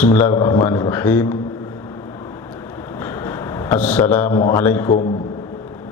Bismillahirrahmanirrahim. Assalamualaikum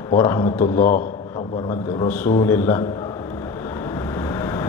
warahmatullahi wabarakatuh. Rasulillah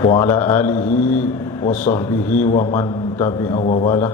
wa ala alihi wa sahbihi wa man tabi'a wa wala.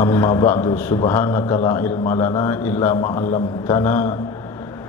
Amma ba'du. Subhanaka la ilma lana illa ma 'allamtana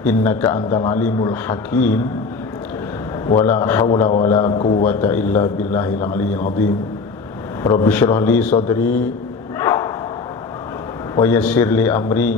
innaka antal alimul hakim. Wala haula wala quwwata illa billahil aliyyil azim. Rabbi shrah li sadri wa yassir li amri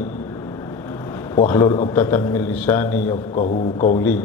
wahlul 'uqdatam min lisani yafqahu qawli.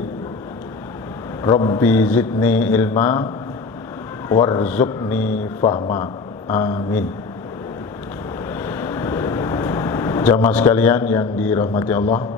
Rabbi zidni ilma warzuqni fahma. Amin. Jamaah sekalian yang dirahmati Allah,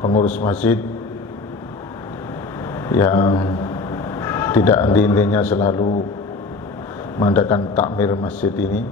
pengurus masjid yang tidak henti-hentinya selalu mengadakan takmir masjid ini,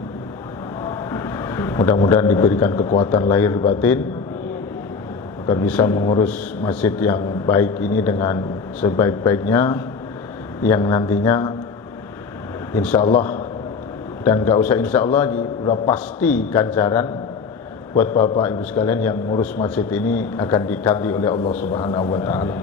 mudah-mudahan diberikan kekuatan lahir batin agar bisa mengurus masjid yang baik ini dengan sebaik-baiknya, yang nantinya insya Allah, dan gak usah insya Allah lagi, udah pasti ganjaran buat bapak ibu sekalian yang mengurus masjid ini akan diganti oleh Allah Subhanahu wa ta'ala.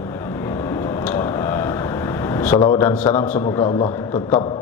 Salawat dan salam semoga Allah tetap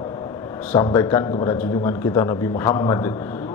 sampaikan kepada junjungan kita Nabi Muhammad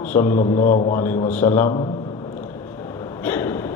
sallallahu alaihi wasallam,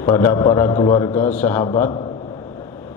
pada para keluarga, sahabat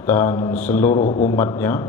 dan seluruh umatnya,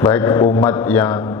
baik umat yang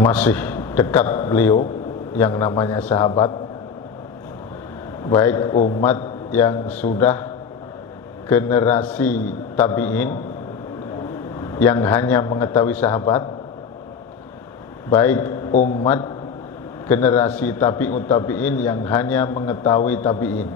masih dekat beliau yang namanya sahabat, baik umat yang sudah generasi tabi'in yang hanya mengetahui sahabat, baik umat generasi tabi'ut tabi'in yang hanya mengetahui tabi'in.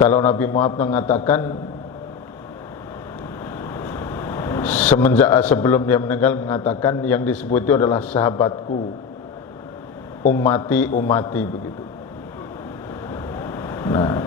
Kalau Nabi Muhammad mengatakan sebelum dia meninggal, mengatakan yang disebut itu adalah sahabatku, ummati begitu. Nah,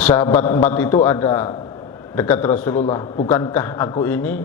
sahabat empat itu ada dekat Rasulullah. Bukankah aku ini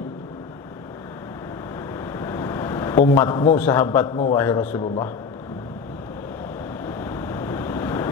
umatmu, sahabatmu wahai Rasulullah?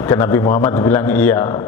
Ke Nabi Muhammad bilang iya,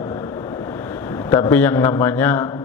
tapi yang namanya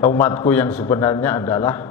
umatku yang sebenarnya adalah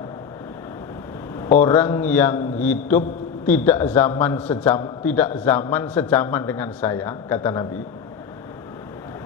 orang yang hidup tidak zaman sejaman dengan saya, kata Nabi,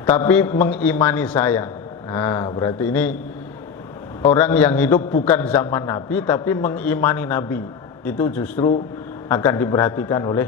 tapi mengimani saya. Nah, berarti ini orang yang hidup bukan zaman Nabi tapi mengimani Nabi. Itu justru akan diperhatikan oleh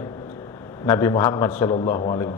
Nabi Muhammad SAW.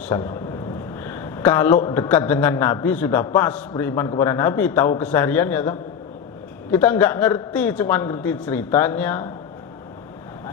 Kalau dekat dengan Nabi sudah pas, beriman kepada Nabi, tahu kesehariannya toh. Kita nggak ngerti, cuman ngerti ceritanya,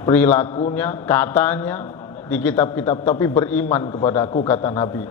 perilakunya, katanya di kitab-kitab, tapi beriman kepadaku, kata Nabi.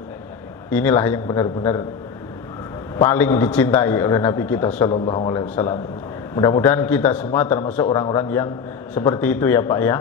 Inilah yang benar-benar paling dicintai oleh Nabi kita sallallahu alaihi wasallam. Mudah-mudahan kita semua termasuk orang-orang yang seperti itu ya Pak ya.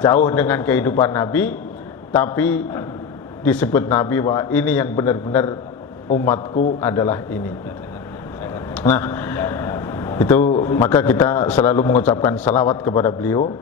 Jauh dengan kehidupan Nabi, tapi disebut Nabi bahwa ini yang benar-benar umatku adalah ini. Nah, itu maka kita selalu mengucapkan salawat kepada beliau,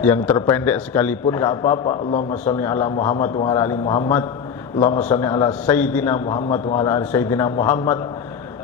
yang terpendek sekalipun gak apa-apa. Allahumma sholli ala Muhammad wa ala ali Muhammad. Allahumma sholli ala Sayyidina Muhammad wa ala ali Sayyidina Muhammad.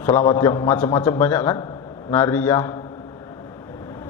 Salawat yang macam-macam banyak kan, nariyah,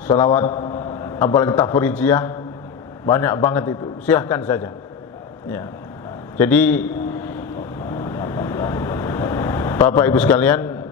salawat apalagi tafrijiyah, banyak banget itu, silahkan saja ya. Jadi Bapak Ibu sekalian,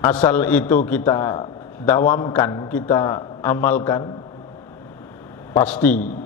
asal itu kita dawamkan, kita amalkan, pasti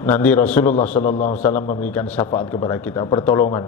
nanti Rasulullah SAW memberikan syafaat kepada kita, pertolongan.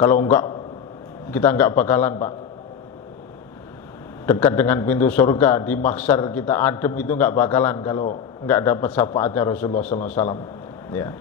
Kalau enggak, kita enggak bakalan Pak dekat dengan pintu surga, di mahsyar kita adem, itu enggak bakalan kalau enggak dapat syafaatnya Rasulullah SAW ya.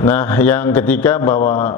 Nah, yang ketiga, bahwa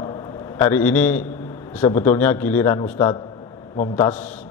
hari ini sebetulnya giliran Ustadz Mumtaz,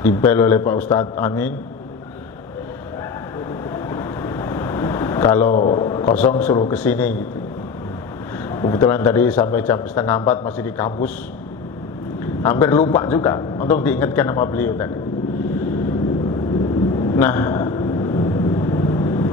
dibel oleh Pak Ustadz Amin. Kalau kosong suruh kesini gitu. Kebetulan tadi sampai jam 3:30 masih di kampus. hampir lupa juga untuk diingatkan nama beliau tadi. Nah,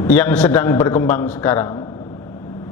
yang sedang berkembang sekarang,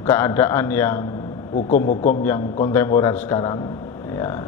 keadaan yang hukum-hukum yang kontemporer sekarang, ya,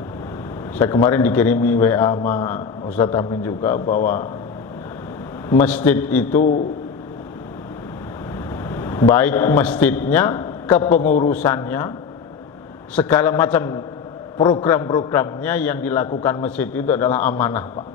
saya kemarin dikirimi WA sama Ustadz Amin juga bahwa masjid itu baik masjidnya, kepengurusannya, segala macam program-programnya yang dilakukan masjid itu adalah amanah, Pak.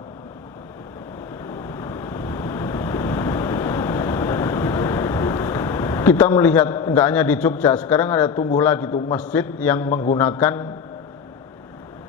Kita melihat nggak hanya di Jogja, sekarang ada tumbuh lagi tuh masjid yang menggunakan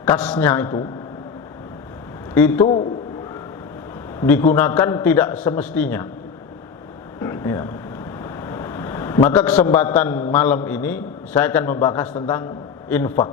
kasnya itu digunakan tidak semestinya. Ya. Maka kesempatan malam ini saya akan membahas tentang infak.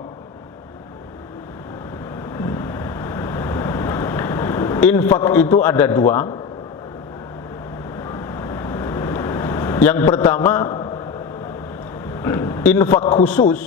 Infak itu ada dua. Yang pertama, infak khusus,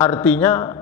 artinya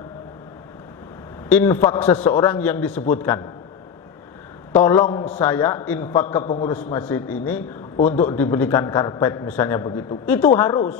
infak seseorang yang disebutkan. Tolong saya infak ke pengurus masjid ini untuk dibelikan karpet misalnya begitu. Itu harus.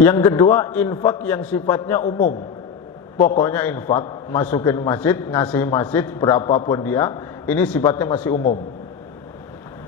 Yang kedua, infak yang sifatnya umum. Pokoknya infak, masukin masjid, ngasih masjid berapapun dia, ini sifatnya masih umum.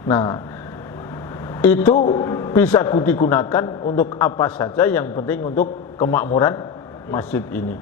Nah, itu bisa digunakan untuk apa saja, yang penting untuk kemakmuran masjid ini.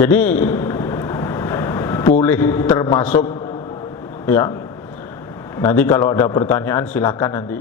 Jadi boleh termasuk, ya. Nanti kalau ada pertanyaan silahkan nanti.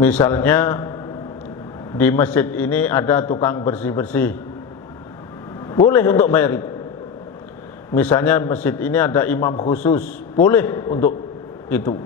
Misalnya di masjid ini ada tukang bersih-bersih, boleh untuk bayar itu. Misalnya masjid ini ada imam khusus, boleh untuk itu.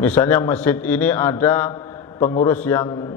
Misalnya masjid ini ada pengurus yang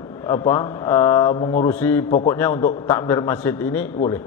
mengurusi pokoknya untuk takmir masjid ini, boleh.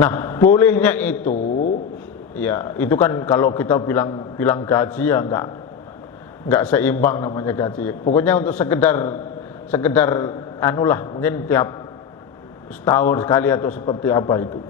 Nah, bolehnya itu, ya itu kan kalau kita bilang gaji ya nggak seimbang namanya gaji. Pokoknya untuk sekedar anulah, mungkin tiap setahun sekali atau seperti apa itu.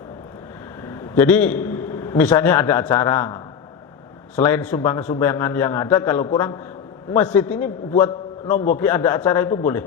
Jadi misalnya ada acara, selain sumbangan-sumbangan yang ada, kalau kurang masjid ini buat nomboki ada acara itu boleh.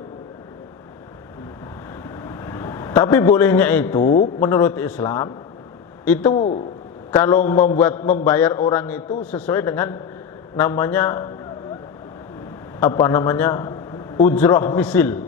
Tapi bolehnya itu menurut Islam itu kalau membayar orang itu sesuai dengan namanya ujrah misil.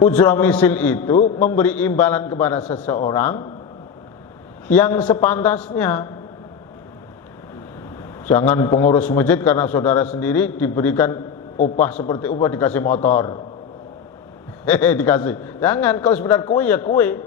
Ujrah misil itu memberi imbalan kepada seseorang yang sepantasnya. Jangan pengurus masjid karena saudara sendiri diberikan upah seperti upah dikasih motor. Dikasih. Jangan, kalau sebenarnya kue ya kue.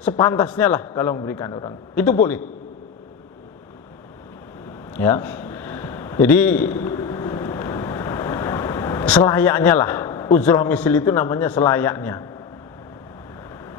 Sepantasnya lah kalau memberikan orang. Itu boleh. Ya. Jadi selayaknya lah. Ujrah misil itu namanya selayaknya.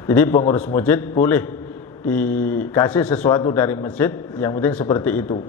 Jadi pengurus masjid boleh dikasih sesuatu dari masjid, yang penting seperti itu.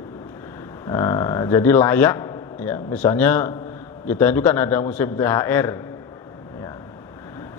Jadi layak, ya. Misalnya kita itu kan ada musim THR, ya.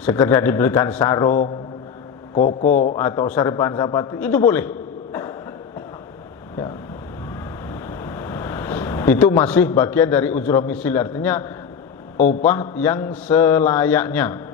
Sekedar dibelikan sarung, koko atau serban sepatu, itu boleh. Ya. Itu masih bagian dari ujrah misil, artinya upah yang selayaknya.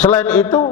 Selain itu,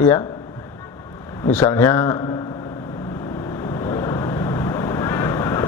ya, misalnya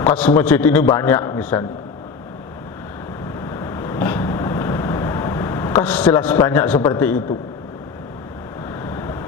kas masjid ini banyak misalnya, kas jelas banyak seperti itu,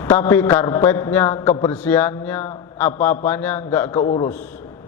tapi karpetnya, kebersihannya, apa-apanya nggak keurus,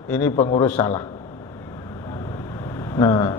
ini pengurus salah. Nah,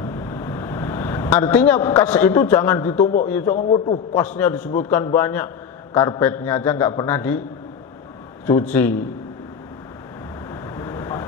artinya kas itu jangan ditumpuk, ya jangan, waduh kasnya disebutkan banyak, karpetnya aja nggak pernah dicuci.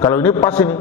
Kalau ini pas ini,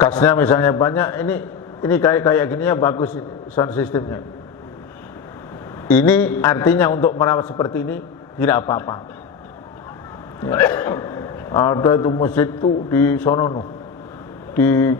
kasnya misalnya banyak, ini kayak gini ya bagus sound systemnya. Ini artinya untuk merawat seperti ini tidak apa-apa. Ya. Ada itu masjid tuh di sono di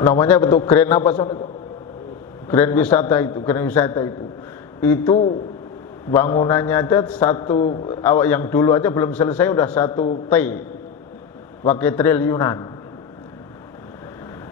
namanya betul grand apa soalnya itu? Grand wisata itu bangunannya aja yang dulu aja belum selesai udah 1 T pakai triliunan.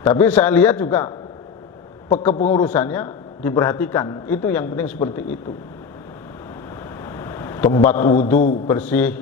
Tapi saya lihat juga kepengurusannya diperhatikan, itu yang penting seperti itu. Tempat wudhu bersih,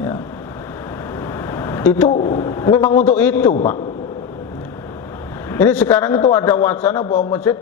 ya. Itu memang untuk itu, Pak. Ini sekarang itu ada wacana bahwa masjid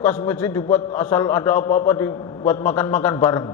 dibuat asal ada apa-apa dibuat makan-makan bareng.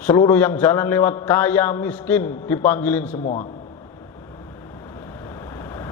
Seluruh yang jalan lewat kaya miskin dipanggilin semua.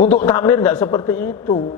Untuk takmir nggak seperti itu.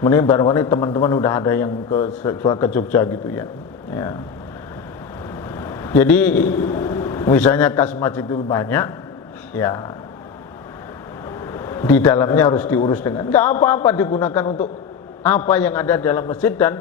Mending baru-baru ini teman-teman udah ada yang ke Jogja gitu ya. Ya. Jadi misalnya kas masjid itu banyak, ya di dalamnya harus diurus dengan nggak apa-apa, digunakan untuk apa yang ada dalam masjid dan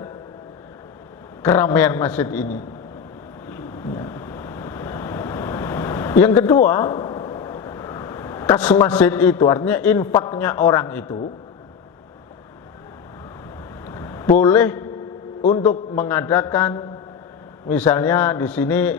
keramaian masjid ini. Ya. Yang kedua, kas masjid itu artinya infaknya orang itu boleh untuk mengadakan, misalnya di sini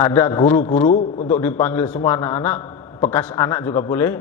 ada guru-guru untuk dipanggil semua anak-anak, bekas anak juga boleh,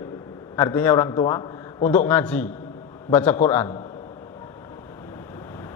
artinya orang tua, untuk ngaji, baca Quran.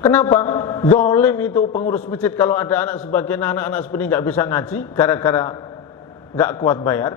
Kenapa? Zalim itu pengurus masjid kalau ada anak sebagian anak-anak seperti nggak bisa ngaji gara-gara nggak kuat bayar,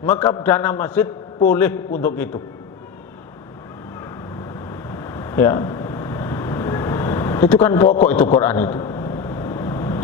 maka dana masjid boleh untuk itu. Ya, itu kan pokok itu Quran itu.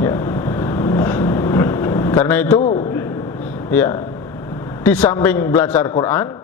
Ya, karena itu, ya, di samping belajar Quran,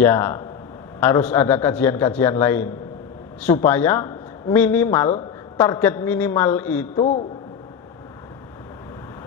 ya harus ada kajian-kajian lain supaya minimal target minimal itu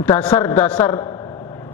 dasar-dasar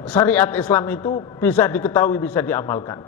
syariat Islam itu bisa diketahui, bisa diamalkan.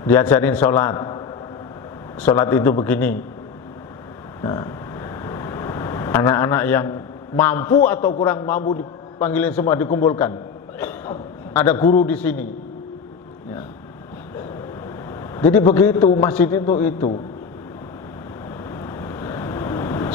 Diajarin sholat itu begini. Nah, anak-anak yang mampu atau kurang mampu dipanggilin semua, dikumpulkan. Ada guru di sini. Ya. Jadi begitu masjid itu.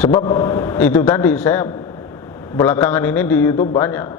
Sebab itu tadi saya belakangan ini di YouTube banyak.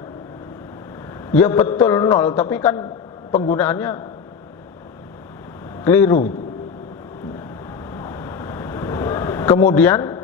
Ya betul nol, tapi kan penggunaannya keliru. Kemudian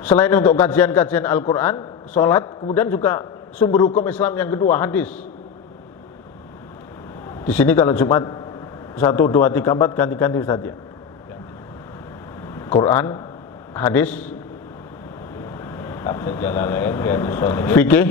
selain untuk kajian-kajian Al-Quran, sholat, kemudian juga sumber hukum Islam yang kedua, hadis. Di sini kalau Jumat 1, 2, 3, 4 ganti-ganti Ustaz ya. Quran, hadis, fikih.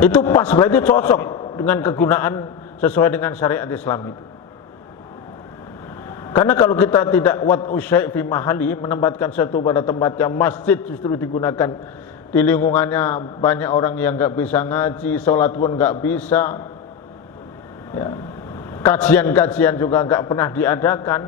Itu pas, berarti cocok dengan kegunaan sesuai dengan syariat Islam itu. Karena kalau kita tidak wad'u syai' fi mahali, menempatkan sesuatu pada tempatnya, masjid justru digunakan di lingkungannya banyak orang yang nggak bisa ngaji, sholat pun nggak bisa, ya. Kajian-kajian juga nggak pernah diadakan,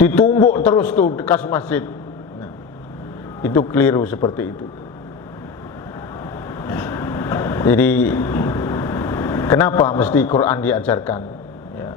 ditumbuk terus tuh bekas masjid. Nah, itu keliru seperti itu. Jadi kenapa mesti Quran diajarkan? Ya.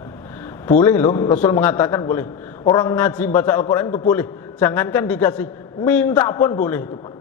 Boleh loh, Rasul mengatakan boleh. Orang ngaji baca Al-Quran itu boleh. Jangankan dikasih, minta pun boleh itu Pak.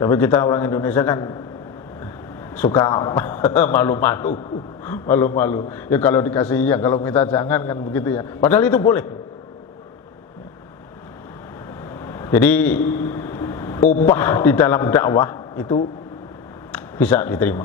Tapi kita orang Indonesia kan suka malu-malu. Ya kalau dikasih ya, kalau minta jangan, kan begitu ya. Padahal itu boleh. Jadi upah di dalam dakwah itu bisa diterima.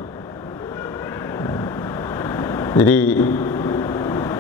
Jadi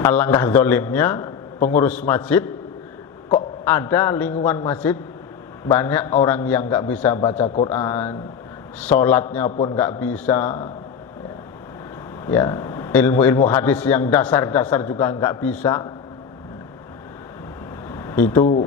alangkah zalimnya pengurus masjid, kok ada lingkungan masjid banyak orang yang nggak bisa baca Quran, sholatnya pun nggak bisa, ya, ilmu-ilmu hadis yang dasar-dasar juga nggak bisa. Itu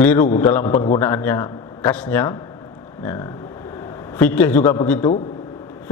keliru dalam penggunaannya kasnya. Ya. Fikih juga begitu.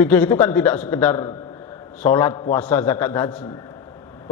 Fikih itu kan tidak sekedar sholat, puasa, zakat, haji.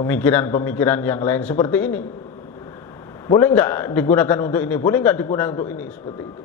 Pemikiran-pemikiran yang lain seperti ini. Boleh nggak digunakan untuk ini? Boleh nggak digunakan untuk ini? Seperti itu.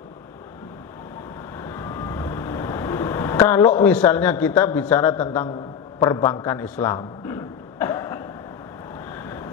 Kalau misalnya kita bicara tentang perbankan Islam,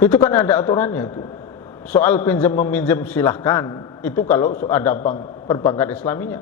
itu kan ada aturannya itu. Soal pinjam meminjam silahkan, itu kalau ada perbankan Islaminya.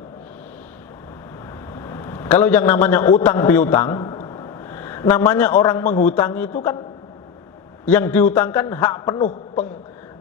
Kalau yang namanya utang piutang, namanya orang menghutang itu kan yang dihutangkan hak penuh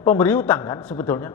pemberi utang kan sebetulnya.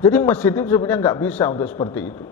Jadi masjid itu sebenarnya nggak bisa untuk seperti itu.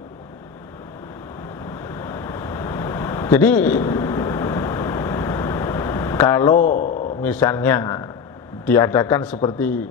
Jadi kalau misalnya diadakan seperti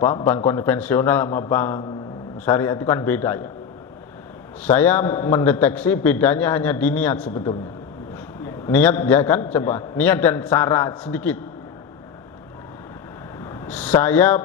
bank konvensional sama bank syariah itu kan beda ya. Saya mendeteksi bedanya hanya di niat sebetulnya. Niat ya kan, coba niat dan cara sedikit. Saya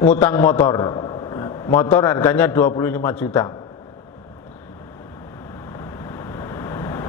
ngutang motor harganya 25 juta.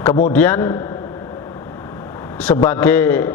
Kemudian sebagai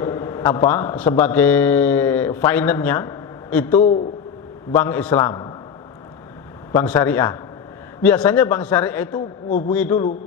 finance-nya itu bank Islam, bank syariah. Biasanya bank syariah itu menghubungi dulu,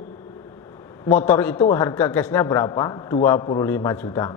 motor itu harga cashnya berapa? 25 juta.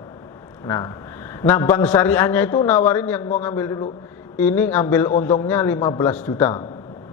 Nah bank syariahnya itu nawarin yang mau ngambil dulu, ini ngambil untungnya 15 juta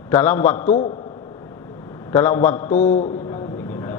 dalam waktu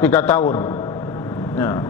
3 tahun. Nah,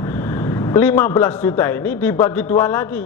15 juta ini dibagi dua lagi,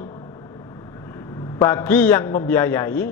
bagi yang membiayai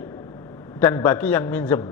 dan bagi yang minjem.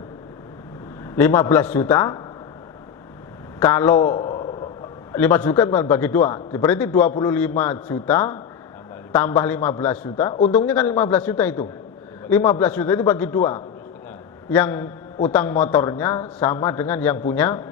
15 juta, kalau 5 juta bagi dua, berarti 25 juta tambah 15 juta, untungnya kan 15 juta itu. 15 juta itu bagi dua, yang utang motornya sama dengan yang punya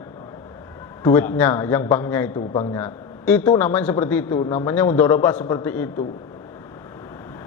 duitnya, yang banknya itu namanya seperti itu, namanya mudharabah seperti itu.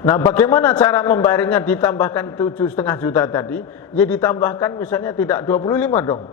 Nah, bagaimana cara membayarnya? Ditambahkan 7,5 juta tadi, ya ditambahkan misalnya tidak 25 dong,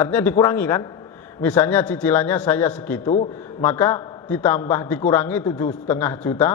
artinya dikurangi kan. Misalnya cicilannya saya segitu, maka dikurangi 7,5 juta,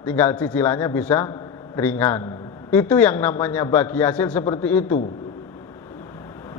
tinggal cicilannya bisa ringan. Itu yang namanya bagi hasil seperti itu.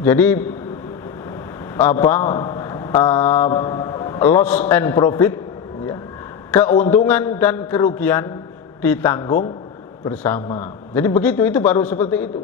Jadi loss and profit ya, keuntungan dan kerugian ditanggung bersama. Jadi begitu, itu baru seperti itu.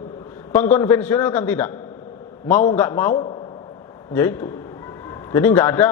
Bank konvensional kan tidak, mau nggak mau ya itu. Jadi nggak ada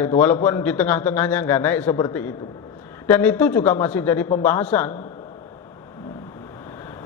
itu, walaupun di tengah-tengahnya nggak naik seperti itu. Dan itu juga masih jadi pembahasan.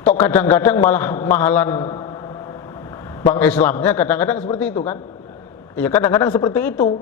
Tok kadang-kadang malah mahalan bank Islamnya, kadang-kadang seperti itu kan. Iya, kadang-kadang seperti itu.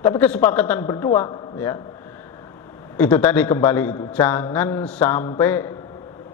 Tapi kesepakatan berdua ya. Itu tadi kembali itu, jangan sampai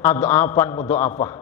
ad'afan mudha'afah.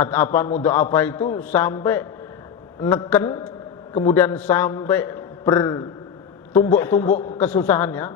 Ad'afan mudha'afah itu sampai neken, kemudian sampai bertumbuk-tumbuk kesusahannya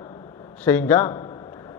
sehingga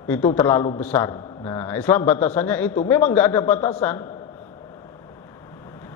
itu terlalu besar. Nah, Islam batasannya itu memang nggak ada batasan.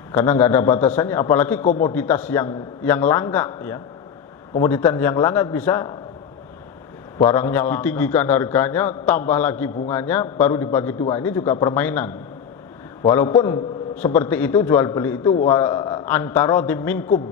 Karena nggak ada batasannya, apalagi komoditas yang langka ya. Komoditas yang langka bisa barangnya ditinggikan harganya, tambah lagi bunganya, baru dibagi dua. Ini juga permainan. Walaupun seperti itu, jual beli itu antara diminkum,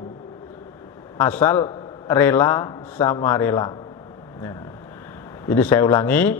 asal rela sama rela ya. Jadi saya ulangi,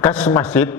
kas masjid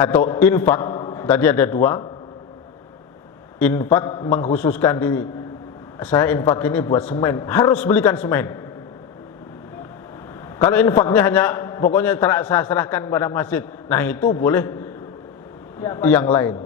atau infak tadi ada dua. Infak mengkhususkan diri, saya infak ini buat semen, harus belikan semen. Kalau infaknya hanya pokoknya saya serahkan pada masjid, nah itu boleh ya, yang lain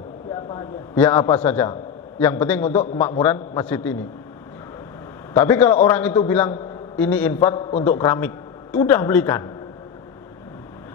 ya apa saja, yang penting untuk kemakmuran masjid ini. Tapi kalau orang itu bilang ini infak untuk keramik, udah belikan.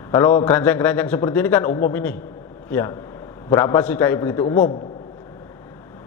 Kalau keranjang-keranjang seperti ini kan umum ini ya, berapa sih kayak begitu umum.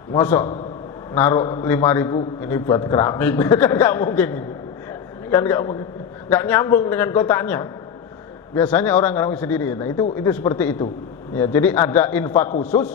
Masa naruh 5.000 ini buat keramik kan nggak mungkin ini, kan nggak mungkin, nggak nyambung dengan kotaknya. Biasanya orang keramik sendiri. Nah itu seperti itu ya. Jadi ada infak khusus,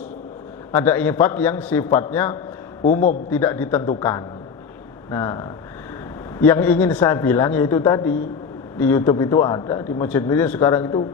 ada infak yang sifatnya umum, tidak ditentukan. Nah yang ingin saya bilang yaitu tadi, di YouTube itu ada, di masjid-masjid sekarang itu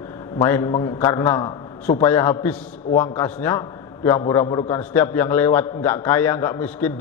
karena supaya habis uang kasnya, diambur-amburkan, setiap yang lewat nggak kaya nggak miskin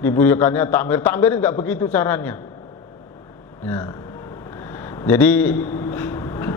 diberikannya takmir. Takmir nggak begitu caranya. Ya. Jadi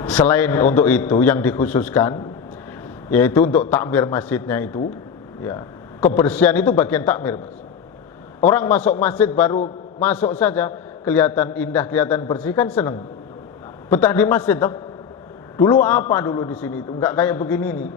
selain untuk itu yang dikhususkan, yaitu untuk takmir masjidnya itu, ya, kebersihan itu bagian takmir, Mas. Orang masuk masjid baru masuk saja kelihatan indah, kelihatan bersih kan seneng. Betah di masjid toh. Dulu apa dulu di sini itu nggak kayak begini nih.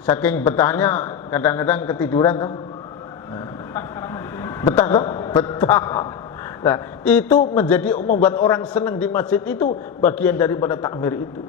Saking betahnya kadang-kadang ketiduran toh. Nah, betah toh? Betah. Nah, itu menjadi membuat orang senang di masjid itu bagian daripada takmir itu.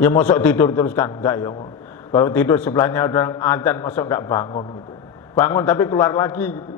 Ya masuk tidur terus kan enggak ya. Kalau tidur sebelahnya ada orang adzan masuk enggak bangun gitu. Bangun tapi keluar lagi gitu.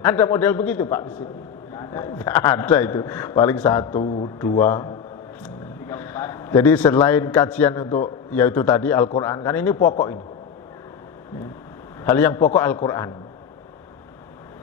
Ada model begitu Pak di sini. Enggak ada itu. Paling 1, 2. Jadi selain kajian untuk yaitu tadi Al-Qur'an, kan ini pokok ini. Hal yang pokok Al-Qur'an.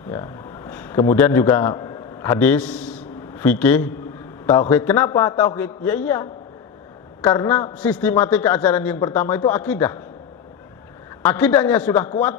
Ya. Kemudian juga hadis, fikih, tauhid. Kenapa tauhid? Ya iya. Karena sistematika ajaran yang pertama itu akidah. Akidahnya sudah kuat,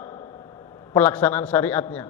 pelaksanaan syariatnya.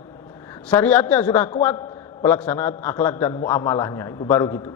Syariatnya sudah kuat, pelaksanaan akhlak dan muamalahnya. Itu baru gitu.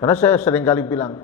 Karena saya sering kali bilang,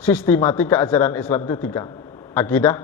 sistematika ajaran Islam itu 3. Akidah,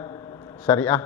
syariah,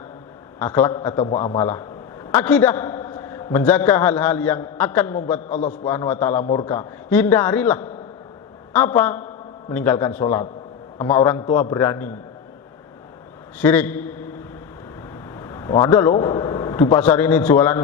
akhlak atau muamalah. Akidah, menjaga hal-hal yang akan membuat Allah Subhanahu wa taala murka. Hindarilah. Apa? Meninggalkan sholat. Sama orang tua berani. Syirik. Ada loh di pasar ini jualan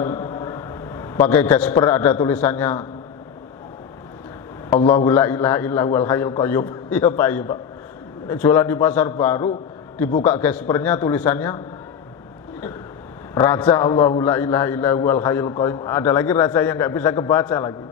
pakai gasper, ada tulisannya Allahu la ilaha illa huwal hayyul qayyum. Iya Pak, iya Pak. Ini jualan di pasar baru, dibuka gaspernya tulisannya Raja Allahu la ilaha illa huwal hayyul qayyum. Ada lagi raja yang enggak bisa kebaca lagi.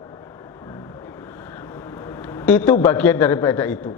Itu bagian daripada itu.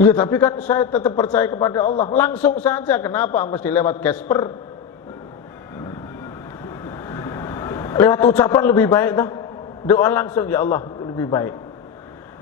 Iya, tapi kan saya tetap percaya kepada Allah. Langsung saja, kenapa mesti lewat gasper? Lewat ucapan lebih baik toh. Doa langsung, ya Allah, itu lebih baik.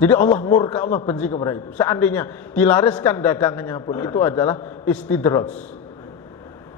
Jadi Allah murka, Allah benci kepada itu. Seandainya dilariskan dagangannya pun itu adalah istidraj.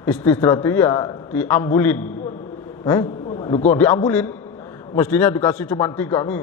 Istidraj itu ya diambulin. Diambulin. Mestinya dikasih cuma 3 nih,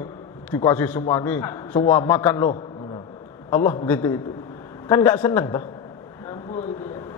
dikasih semua nih, semua makan loh. Allah begitu itu. Kan enggak seneng toh?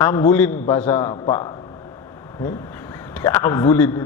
Ambulin bahasa Pak. Nih, diambulin itu.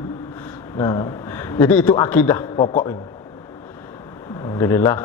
Nah, jadi itu akidah pokok ini. Alhamdulillah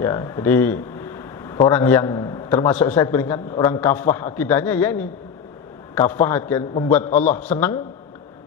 ya. Jadi orang yang termasuk saya berikan orang kafah akidahnya ya ini. Kafah membuat Allah senang,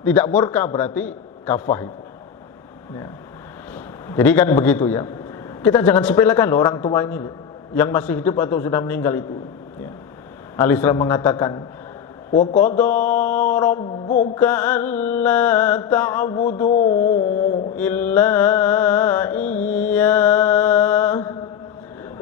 tidak murka, berarti kafah itu. Ya. Jadi kan begitu ya. Kita jangan sepelekan loh orang tua ini loh, yang masih hidup atau sudah meninggal itu. Ya. Al-Islam mengatakan wa qada rabbuka alla ta'budu illa iyyah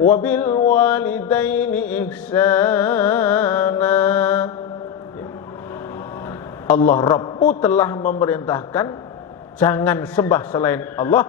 wa bil walidaini ihsana. Allah Rabbmu telah memerintahkan jangan sembah selain Allah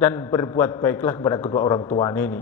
dan berbuat baiklah kepada kedua orang tua ini.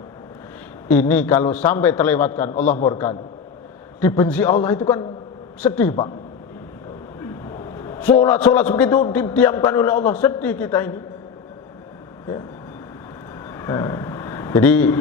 Ini kalau sampai terlewatkan Allah murka. Dibenci Allah itu kan sedih Pak. Sholat begitu didiamkan oleh Allah, sedih kita ini ya. Nah, jadi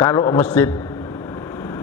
kalau masjid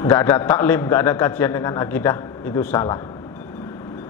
nggak ada taklim, nggak ada kajian dengan akidah, itu salah.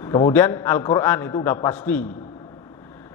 Kemudian Al-Quran itu udah pasti.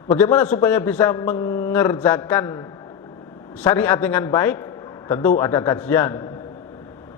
Bagaimana supaya bisa mengerjakan syariat dengan baik? Tentu ada kajian.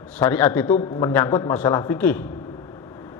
Syariat itu menyangkut masalah fikih.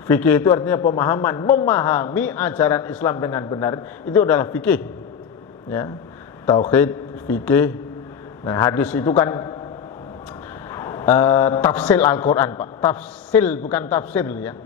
Fikih itu artinya pemahaman, memahami ajaran Islam dengan benar, itu adalah fikih. Ya, tauhid, fikih. Nah, hadis itu kan tafsir Al-Quran Pak. Tafsir bukan tafsir ya.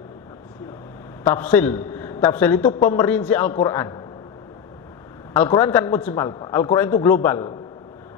Tafsir itu pemerinci Al-Quran. Al-Quran kan mujmal Pak. Al-Quran itu global.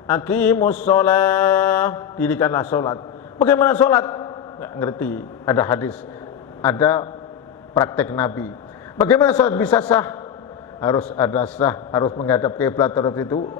Aqimus sholat, dirikanlah sholat. Bagaimana sholat? Nggak ngerti. Ada hadis, ada praktek Nabi. Bagaimana sholat bisa sah? Harus ada sah, harus menghadap kiblat, terus itu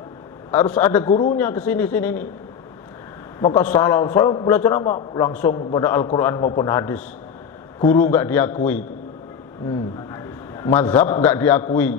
harus ada gurunya ke sini-sini nih. Maka salah, saya belajar apa? Langsung pada Al-Quran maupun hadis. Guru nggak diakui. Mazhab nggak diakui.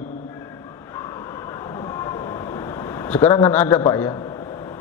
Sekarang kan ada Pak ya,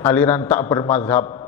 aliran tak bermadzhab.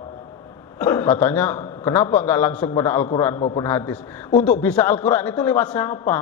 Katanya kenapa nggak langsung pada Al-Quran maupun hadis? Untuk bisa Al-Quran itu lewat siapa?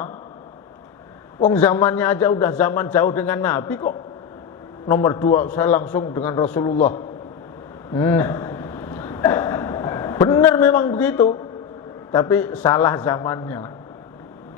Wong zamannya aja udah zaman jauh dengan Nabi kok. Nomor 2 saya langsung dengan Rasulullah. Benar memang begitu, tapi salah zamannya.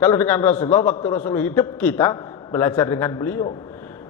Kalau dengan Rasulullah, waktu Rasulullah hidup kita belajar dengan beliau.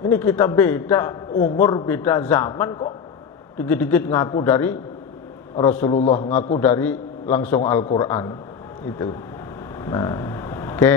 Ini kita beda umur, beda zaman kok. Dikit-dikit ngaku dari Rasulullah, ngaku dari langsung Al-Quran itu. Nah, oke.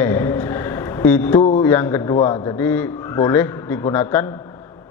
Itu yang kedua. Jadi boleh digunakan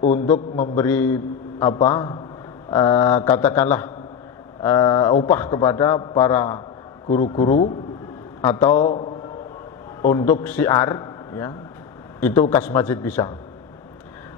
untuk memberi katakanlah upah kepada para guru-guru atau untuk syiar, ya. Itu kas masjid bisa.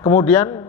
Kemudian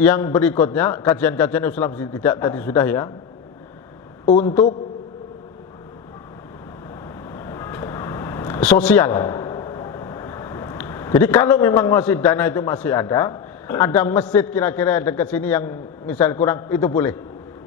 yang berikutnya, kajian-kajian Islam tidak tadi sudah ya, untuk sosial. Jadi kalau memang masih dana itu masih ada masjid kira-kira dekat sini yang misalnya kurang, itu boleh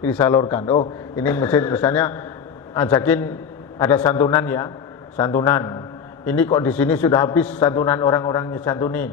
disalurkan. Oh, ini masjid misalnya ajakin ada santunan ya, santunan. Ini kok di sini sudah habis santunan orang-orangnya santunin.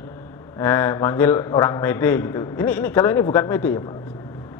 Manggil orang Mede gitu. Ini kalau ini bukan Mede ya Pak.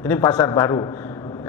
Ini pasar baru.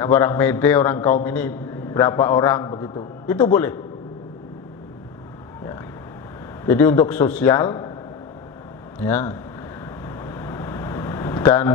Orang Mede, orang kaum ini berapa orang begitu. Itu boleh. Ya. Jadi untuk sosial, ya, dan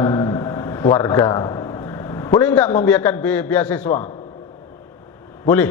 warga. Boleh nggak membiarkan beasiswa? Boleh.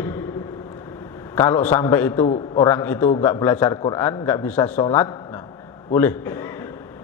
Kalau sampai itu orang itu nggak belajar Quran, nggak bisa sholat, nah boleh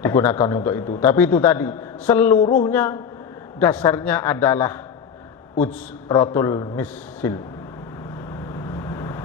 digunakan untuk itu. Tapi itu tadi seluruhnya dasarnya adalah ujratul misil,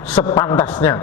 sepantasnya,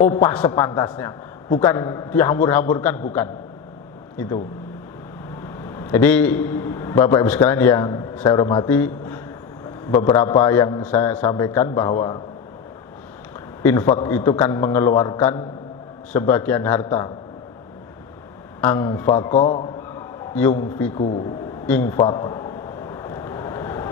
upah sepantasnya, bukan dihambur-hamburkan, bukan itu. Jadi Bapak Ibu sekalian yang saya hormati, beberapa yang saya sampaikan bahwa infak itu kan mengeluarkan sebagian harta. Anfaqo yungfiku infaq.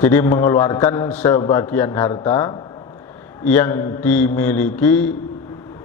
Jadi mengeluarkan sebagian harta yang dimiliki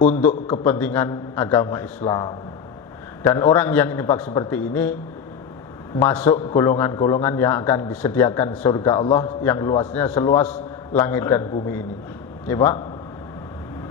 untuk kepentingan agama Islam. Dan orang yang infak seperti ini masuk golongan-golongan yang akan disediakan surga Allah yang luasnya seluas langit dan bumi ini. Ya Pak?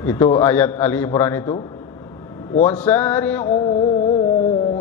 Itu ayat Ali Imran itu. Wasari'u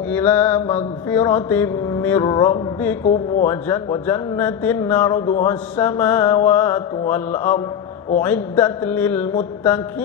ila magfiratin min rabbikum wa jannatin 'arduha as-samawati wal ard u'iddat lil muttaqin.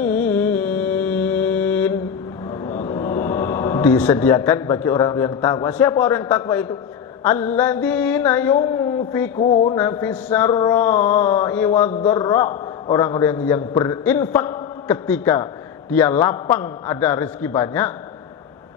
Disediakan bagi orang yang takwa. Siapa orang yang takwa itu? Alladzina yunfikuna fis sarra'i wad dharra. Orang-orang yang berinfak ketika dia lapang ada rezeki banyak,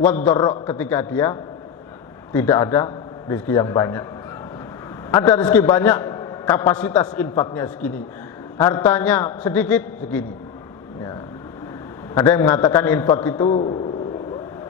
wadorok ketika dia tidak ada rezeki yang banyak. Ada rezeki banyak, kapasitas infaknya segini, hartanya sedikit segini. Ya. Ada yang mengatakan infak itu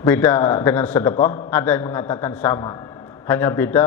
beda dengan sedekah, ada yang mengatakan sama, hanya beda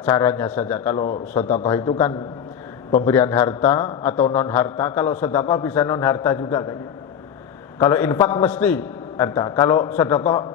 caranya saja. Kalau sedekah itu kan pemberian harta atau non harta, kalau sedekah bisa non harta juga kayaknya. Kalau infak mesti harta, kalau sedekah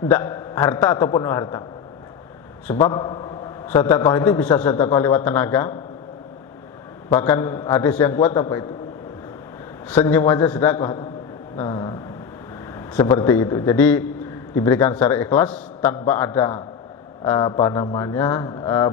tidak harta ataupun non harta. Sebab sedekah itu bisa sedekah lewat tenaga. Bahkan hadis yang kuat apa itu? Senyum aja sedekah. Nah, seperti itu. Jadi diberikan secara ikhlas tanpa ada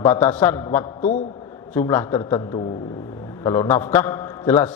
batasan waktu, jumlah tertentu. Kalau nafkah jelas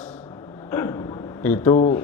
itu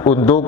untuk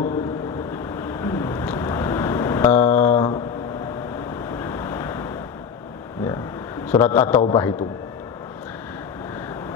surat At-Taubah itu.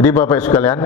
Jadi Bapak sekalian,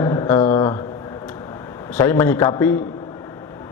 saya menyikapi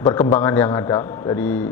perkembangan yang ada. Jadi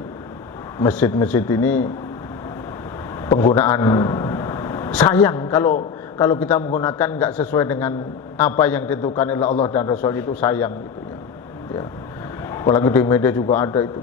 masjid-masjid ini penggunaan, sayang kalau kita menggunakan nggak sesuai dengan apa yang ditentukan oleh Allah dan Rasul, itu sayang gitu ya. Apalagi di media juga ada itu.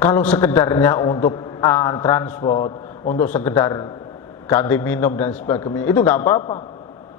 Kalau sekedarnya untuk transport, untuk sekedar ganti minum dan sebagainya, itu nggak apa-apa.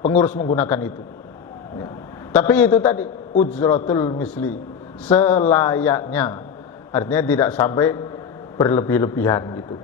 Pengurus menggunakan itu. Ya. Tapi itu tadi ujratul misli, selayaknya, artinya tidak sampai berlebih-lebihan gitu.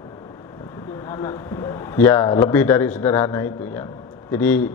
Ya, lebih dari sederhana itu ya. Jadi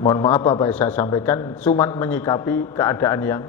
mohon maaf apa yang saya sampaikan, cuma menyikapi keadaan yang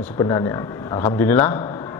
sebenarnya. Alhamdulillah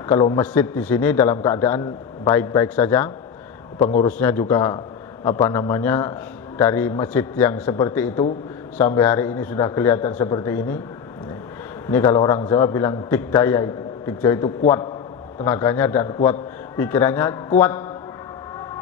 kalau masjid di sini dalam keadaan baik-baik saja. Pengurusnya juga dari masjid yang seperti itu sampai hari ini sudah kelihatan seperti ini. Ini kalau orang Jawa bilang dikdaya itu. Dikdaya itu kuat tenaganya dan kuat pikirannya, kuat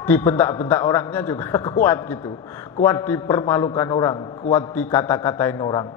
dibentak-bentak orangnya juga kuat gitu. Kuat dipermalukan orang, kuat dikata-katain orang.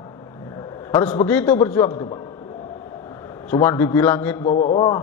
Harus begitu berjuang tuh Pak. Cuma dibilangin bahwa wah,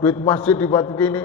duit masjid dibuat begini,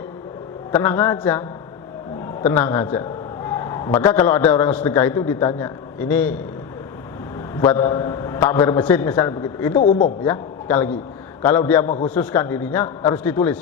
tenang aja. Tenang aja. Maka kalau ada orang sedekah itu ditanya, ini buat takmir masjid misalnya begitu. Itu umum ya, sekali lagi. Kalau dia mengkhususkan dirinya harus ditulis.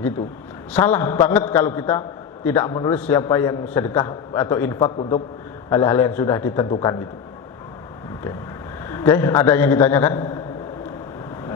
Begitu. Salah banget kalau kita tidak menulis siapa yang sedekah atau infak untuk hal-hal yang sudah ditentukan itu. Oke, ada yang ditanyakan?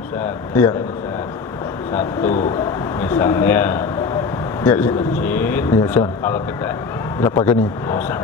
Ustaz, iya. Satu, misalnya ya, masjid, ya, kalau kita pakai ini. Nggak usah.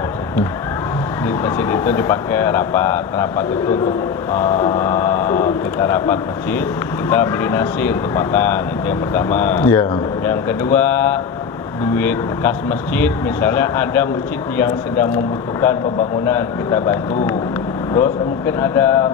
Di masjid itu dipakai rapat itu untuk kita rapat masjid, kita beli nasi untuk makan, itu yang pertama. Ya. Yang kedua, duit kas masjid, misalnya ada masjid yang sedang membutuhkan pembangunan, kita bantu. Terus mungkin ada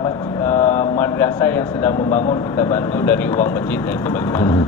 madrasah yang sedang membangun, kita bantu dari uang masjid, dan itu bagaimana?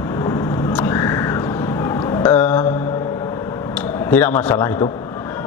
Tidak masalah itu.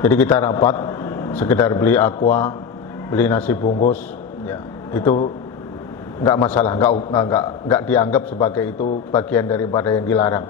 Jadi kita rapat sekedar beli aqua, beli nasi bungkus, ya itu nggak masalah, nggak dianggap sebagai itu bagian daripada yang dilarang.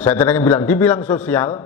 Saya tadi dibilang sosial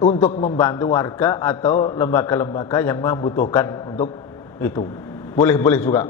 untuk membantu warga atau lembaga-lembaga yang membutuhkan untuk itu. Boleh juga.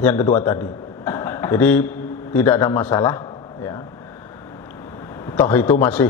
Yang kedua tadi. Jadi tidak ada masalah ya. Toh itu masih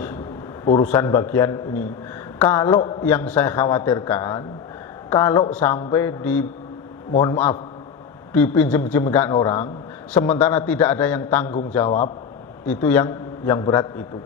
urusan bagian ini. Kalau yang saya khawatirkan, kalau sampai mohon maaf, dipinjam-pinjamkan orang, sementara tidak ada yang tanggung jawab, itu yang berat itu.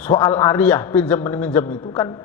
Soal ariyah pinjam-minjam itu kan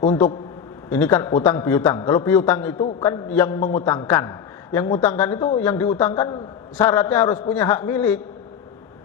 untuk ini kan utang piutang. Kalau piutang itu kan yang mengutangkan. Yang mengutangkan itu yang diutangkan syaratnya harus punya hak milik.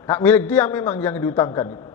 Hak milik dia memang yang diutangkan itu.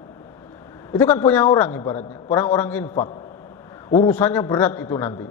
Itu kan punya orang ibaratnya, orang-orang infak. Urusannya berat itu nanti.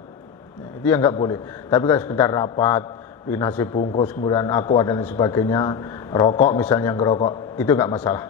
Ya, itu yang nggak boleh. Tapi kalau sekedar rapat, beli nasi bungkus, kemudian aqua dan sebagainya, rokok misalnya ngerokok, itu nggak masalah.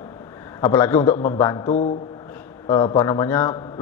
Apalagi untuk membantu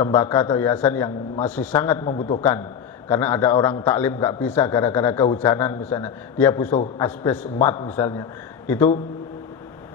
lembaga atau yayasan yang masih sangat membutuhkan, karena ada orang taklim nggak bisa gara-gara kehujanan misalnya, dia butuh asbes mat misalnya, itu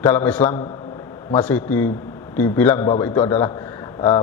dalam Islam masih dibilang bahwa itu adalah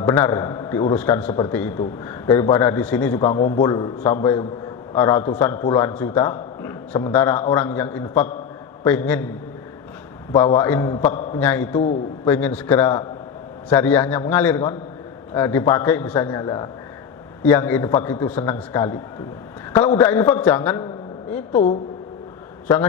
benar diuruskan seperti itu, daripada di sini juga ngumpul sampai ratusan puluhan juta, sementara orang yang infak pengen bahwa infaknya itu pengen segera jariahnya mengalir kan, dipakai misalnya lah, yang infak itu senang sekali. Kalau udah infak jangan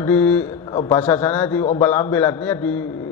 di bahasa sana diombal-ambil, artinya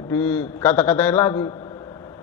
di kata-katain lagi.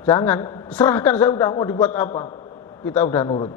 Jangan, serahkan, saya udah mau dibuat apa, kita udah nurut.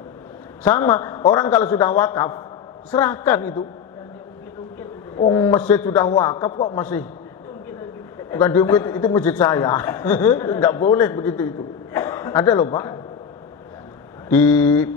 Sama orang kalau sudah wakaf, serahkan itu. Masjid sudah wakaf kok masih bukan diungkit, itu masjid saya. Enggak boleh begitu itu. Ada loh Pak, di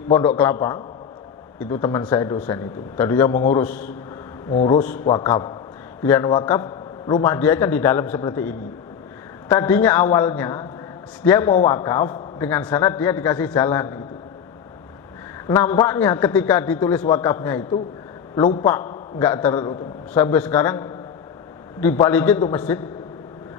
Pondok Kelapa, itu teman saya dosen itu. Tadinya ngurus wakaf. Pilihan wakaf, rumah dia kan di dalam seperti ini. Tadinya awalnya dia mau wakaf, dengan sanad dia dikasih jalan itu. Nampaknya ketika ditulis wakafnya itu lupa, sampai sekarang dibalikin tuh masjid.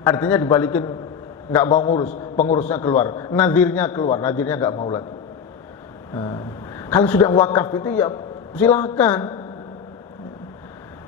Artinya dibalikin, nggak mau ngurus, pengurusnya keluar, nadirnya nggak mau lagi. Kalau sudah wakaf itu ya silakan.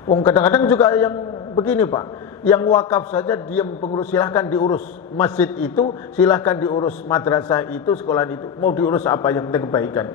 Kadang-kadang juga yang begini Pak, Yang wakaf saja diam, pengurus silahkan diurus. Masjid itu silahkan diurus, madrasah itu, sekolah itu, mau diurus apa yang penting kebaikan.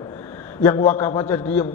Yang wakaf aja diam.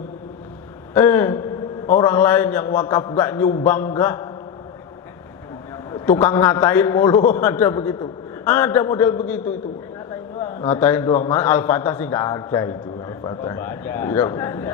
Orang lain yang wakaf gak nyumbang gak, tukang ngatain mulu, ada begitu. Ada model begitu itu. Ngatain doang. Al-Fatah sih gak ada itu. Al-Fatah. Ya.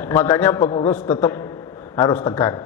Makanya pengurus tetap harus tegar.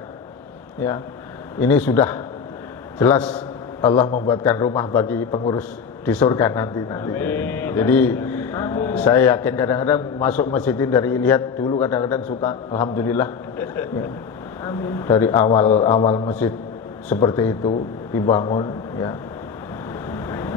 Ya, ini sudah jelas Allah membuatkan rumah bagi pengurus di surga nanti. Jadi saya yakin kadang-kadang masuk masjid ini dari lihat dulu kadang-kadang suka, alhamdulillah. Ya. Dari awal masjid seperti itu dibangun, ya.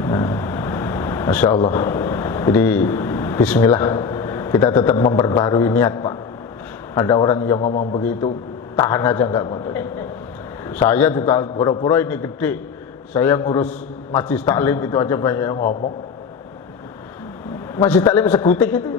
Nah, Masya Allah. Jadi Bismillah, kita tetap memperbarui niat, Pak. Ada orang yang ngomong begitu, tahan aja nggak mau. Saya juga pura-pura ini gede, saya ngurus Masjid Taklim itu aja banyak yang ngomong. Masjid Taklim segutik itu,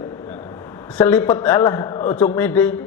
selipet ujung mede itu,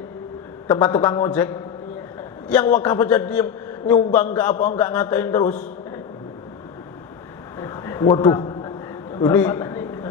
tempat tukang ojek. Yang wakaf aja diem, nyumbang nggak apa, nggak ngatain terus. Waduh, ini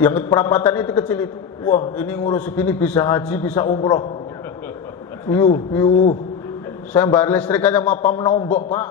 yang perapatan itu kecil itu, wah ini ngurus segini bisa haji, bisa umroh. Saya bayar listrik aja mapa nombok, Pak.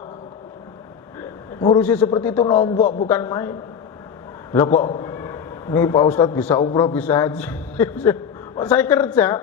Ngurusi seperti itu nombok, bukan main. Loh kok ini Pak Ustadz bisa umroh, bisa haji. Saya kerja.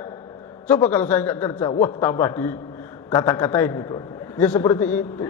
Coba kalau saya nggak kerja, wah tambah di kata-katain itu. Ya seperti itu.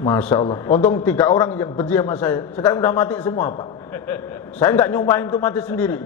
Masya Allah. Untung 3 orang yang benci sama saya, sekarang udah mati semua, Pak. Saya nggak nyumpahin itu mati sendiri.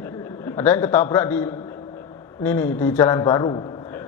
Ada yang ketabrak di Jalan Baru.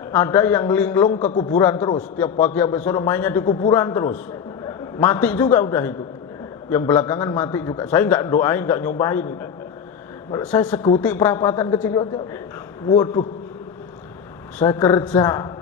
Ada yang linglung ke kuburan terus, tiap pagi sampai sore mainnya di kuburan terus. Mati juga udah itu. Yang belakangan mati juga. Saya nggak doain, nggak nyumpahin itu. Saya segutik perapatan kecil aja. Waduh, saya kerja.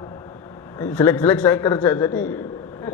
Jelek-jelek saya kerja. Jadi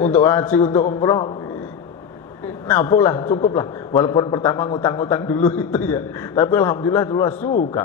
untuk haji, untuk umroh, nah apalah, cukuplah. Walaupun pertama ngutang-ngutang dulu itu ya. Tapi alhamdulillah dulu suka.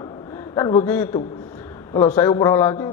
Kan begitu. Kalau saya umroh lagi,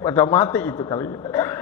pada mati itu kali.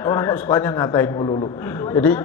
Orang kok sukanya ngatain melulu. Jadi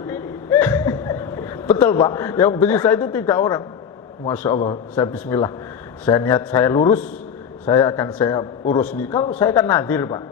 betul, Pak. Yang benci saya itu 3 orang. Masya Allah. Saya Bismillah. Saya niat saya lurus. Saya urus nih. Kalau saya kan nadir, Pak.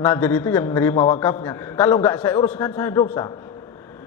Nadir itu yang menerima wakafnya. Kalau nggak saya urus kan saya dosa.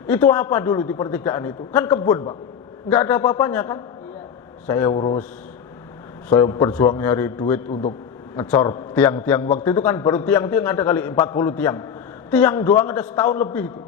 Itu apa dulu di pertigaan itu? Kan kebun, Pak. Nggak ada apa-apanya kan? Saya urus. Saya berjuang nyari duit untuk ngecor tiang-tiang. Waktu itu kan baru tiang-tiang ada kali 40 tiang. Tiang doang ada setahun lebih itu.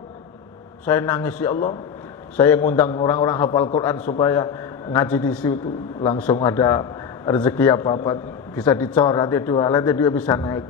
Saya nangis, ya Allah. Saya ngundang orang-orang hafal Quran supaya ngaji di situ. Langsung ada rezeki apa-apa bisa dicor, lantai 2 bisa naik.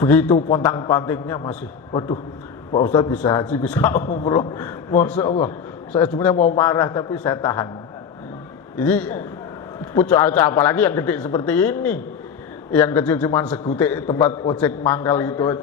Begitu pontang-pantingnya masih. Waduh, Pak Ustadz bisa haji, bisa umroh. Masya Allah. Saya sebenarnya mau marah tapi saya tahan. Jadi pucuk apalagi yang gede seperti ini. Yang kecil cuma segutik tempat ojek mangkal itu.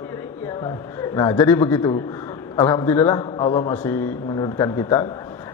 Nah, jadi begitu. Alhamdulillah Allah masih menurunkan kita.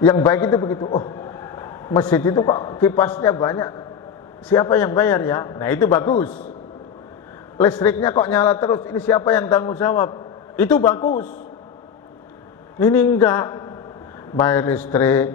Yang baik itu begitu. Oh, masjid itu kok kipasnya banyak. Siapa yang bayar ya? Nah, itu bagus. Listriknya kok nyala terus. Ini siapa yang tanggung jawab? Itu bagus. Ini enggak. Bayar listrik.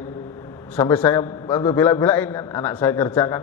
Sampai saya bela-belain kan. Anak saya kerjakan.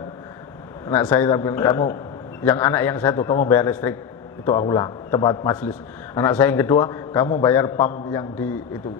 Anak saya bilang, anak yang satu, kamu bayar listrik itu aula, tempat majelis. Anak saya yang kedua, kamu bayar pam yang di itu.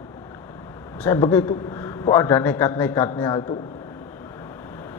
Saya begitu. Kok ada nekat-nekatnya itu.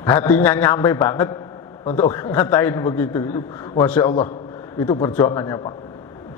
Hatinya nyampe banget untuk ngatain begitu. Itu, Masya Allah. Itu perjuangannya, Pak.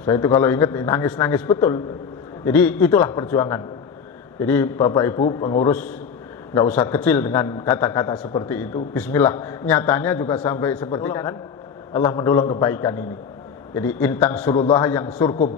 Saya itu kalau ingat nangis-nangis betul. Jadi itulah perjuangan. Jadi Bapak Ibu pengurus nggak usah kecil dengan kata-kata seperti itu. Bismillah. Nyatanya juga sampai seperti kan Allah menolong kebaikan ini. Jadi intang surullah yang surkum.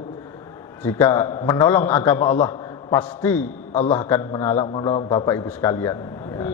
Jika menolong agama Allah, pasti Allah akan menolong Bapak Ibu sekalian. Ya.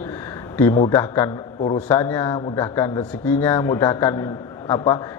Dimudahkan urusannya, mudahkan rezekinya, mudahkan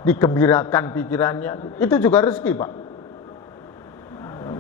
digembirakan pikirannya. Itu juga rezeki, Pak.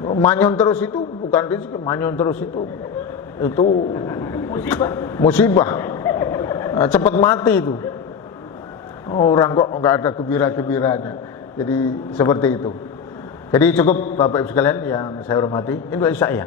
Manyun terus itu bukan rezeki, manyun terus itu musibah. Cepat mati itu. Orang kok nggak ada gembira-gembiranya. Jadi seperti itu. Jadi cukup Bapak Ibu sekalian yang saya hormati. Ini doa saya.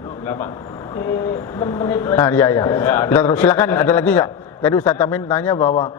Kenapa? Masih 6 menit lagi. Nah, iya. Ya, Kita terus silakan. Ada lagi nggak? Tadi Ustaz Tamin tanya bahwa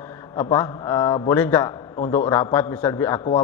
boleh nggak untuk rapat misalnya beli aqua,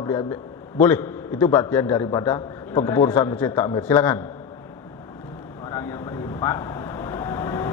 boleh. Itu bagian daripada pengepurusan masjid takmir. Silakan. Orang yang berinfak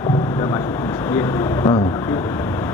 sudah masuk masjid, tapi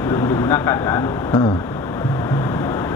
belum digunakan kan?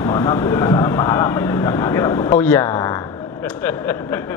Mohon maaf, itu masalah pahala apa yang sudah ngalir apa? Oh iya.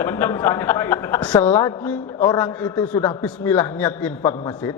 Mendem misalnya Pak itu. Selagi orang itu sudah bismillah niat infak masjid,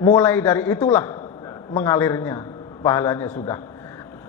mulai dari itulah mengalirnya, pahalanya sudah.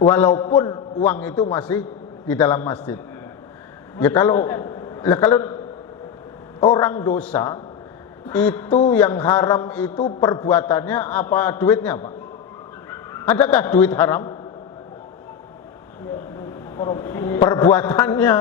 Walaupun uang itu masih di dalam masjid. Ya kalau orang dosa itu yang haram itu perbuatannya apa duitnya, Pak? Adakah duit haram? Perbuatannya.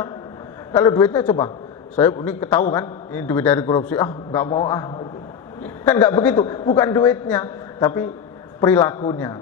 Kalau duitnya coba, saya ini ketahui kan, ini duit dari korupsi, nggak mau kan nggak begitu, bukan duitnya, tapi perilakunya.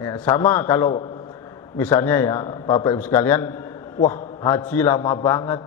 Ya, sama kalau misalnya ya Bapak Ibu sekalian, wah haji lama banget,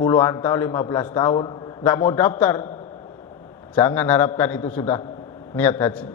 puluhan tahun, 15 tahun, nggak mau daftar, jangan harapkan itu sudah niat haji.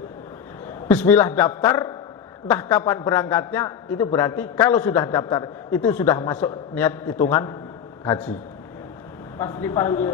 Bismillah daftar, entah kapan berangkatnya, itu berarti kalau sudah daftar, itu sudah masuk niat hitungan haji. Pas dipanggil.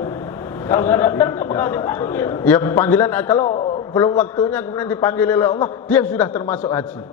Kalau nggak daftar nggak bakal dipanggil. Ya panggilan kalau belum waktunya kemudian dipanggil oleh Allah, dia sudah termasuk haji.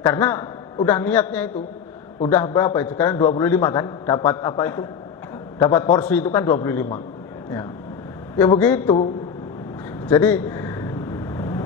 Karena udah niatnya itu. Udah berapa itu? Sekarang 25 kan? Dapat apa itu? Dapat porsi itu kan 25. Ya. Ya begitu. Jadi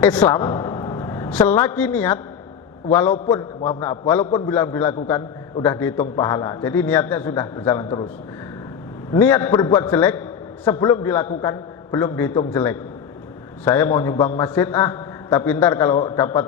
Islam selagi niat walaupun bila dilakukan udah dihitung pahala. Jadi niatnya sudah berjalan terus. Niat berbuat jelek sebelum dilakukan belum dihitung jelek. Saya mau nyumbang masjid tapi ntar kalau dapat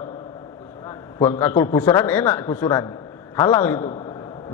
buang akul gusuran enak gusuran. Halal itu.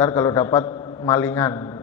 Ntar kalau dapat malingan.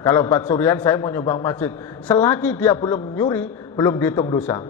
Kalau buat surian saya mau nyumbang masjid. Selagi dia belum nyuri belum dihitung dosa.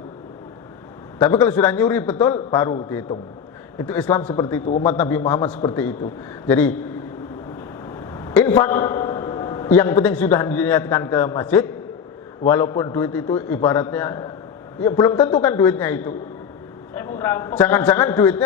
Tapi kalau sudah nyuri betul baru dihitung. Itu Islam seperti itu, umat Nabi Muhammad seperti itu. Jadi infak yang penting sudah diniatkan ke masjid, walaupun duit itu ibaratnya ya belum tentu kan duitnya itu. Jangan-jangan duit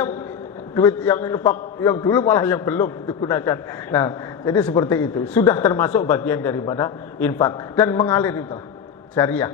yang infak yang dulu malah yang belum digunakan. Nah, jadi seperti itu. Sudah termasuk bagian daripada infak dan mengalir itulah jariah.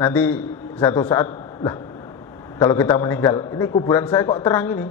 Nanti satu saat kalau kita meninggal, ini kuburan saya kok terang ini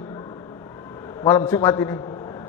malam Jumat ini.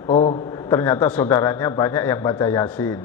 Oh, ternyata saudaranya banyak yang baca Yasin.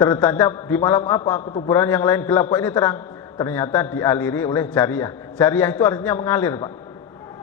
Ternyata di malam apa kuburan yang lain gelap kok ini terang. Ternyata dialiri oleh jariah. Jariah itu artinya mengalir, Pak.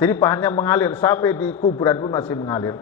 Jadi pahalanya mengalir sampai di kuburan pun masih mengalir.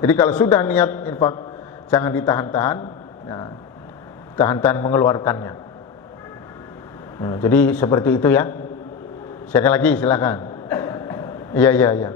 Jadi kalau sudah niat infak, jangan ditahan-tahan. Nah, tahan-tahan mengeluarkannya. Nah, jadi seperti itu ya. Sekali lagi silakan. Iya.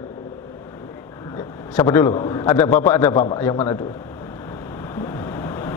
Siapa dulu? Ada bapak yang mana dulu?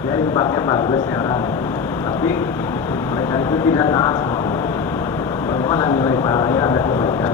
Ya infaknya bagus ya orang, tapi mereka itu tidak taat semua. Bagaimana nilai pahalanya ada kebaikan?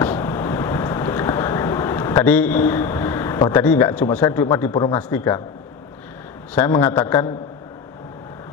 Tadi enggak cuma saya di Perumnas 3. Saya mengatakan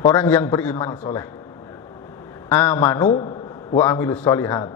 orang yang beriman soleh, amanu wa amilus solihat.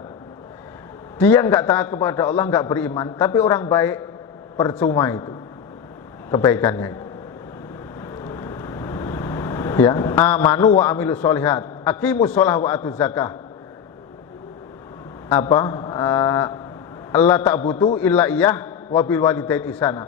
Dia enggak taat kepada Allah, enggak beriman, tapi orang baik, percuma itu kebaikannya itu. Ya, amanu wa amilus solihat, aqimus sholah wa atuz zakah. Allah ta'budu illa iyyah wa bil walidain ihsana.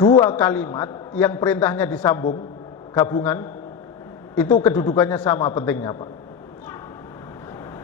Dua kalimat yang perintahnya disambung, gabungan, itu kedudukannya sama pentingnya, Pak.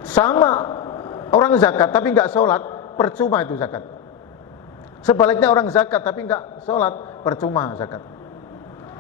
Sama orang zakat tapi enggak sholat, percuma itu zakat. Sebaliknya orang zakat tapi enggak sholat, percuma zakat.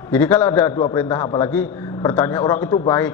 Jadi kalau ada dua perintah, apalagi pertanyaan orang itu baik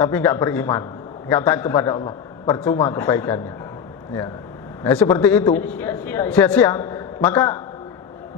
tapi enggak beriman, enggak taat kepada Allah, percuma kebaikannya. Ya. Nah, seperti itu. Sia-sia. Maka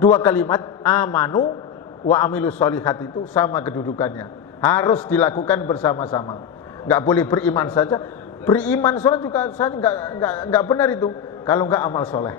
dua kalimat amanu wa amilus solihat itu sama kedudukannya. Harus dilakukan bersama-sama. Enggak boleh beriman saja. Beriman sholat juga saya enggak benar itu kalau enggak amal soleh.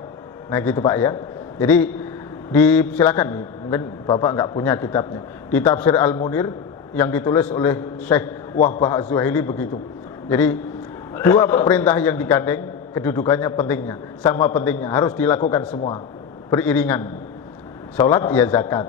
Nah gitu Pak ya. Jadi silakan nih, mungkin Bapak enggak punya kitabnya. Di Tafsir Al-Munir yang ditulis oleh Syekh Wahbah Az-Zuhaili begitu. Jadi dua perintah yang digandeng, kedudukannya, pentingnya, sama pentingnya, harus dilakukan semua beriringan. Sholat ya zakat,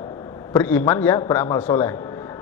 beriman ya beramal soleh.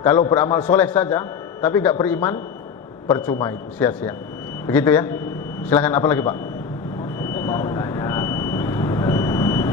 Kalau beramal soleh saja tapi nggak beriman, percuma itu, sia-sia. Begitu ya. Silakan, apa lagi Pak? Mau tanya,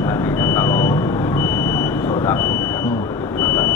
artinya kalau sodako yang digunakan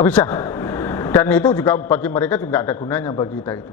Bisa. Dan itu juga bagi mereka juga ada gunanya bagi kita itu.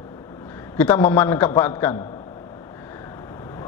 Kita memanfaatkan.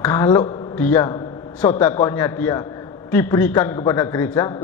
Kalau dia sodakohnya dia diberikan kepada gereja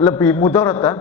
lebih mudarat kan?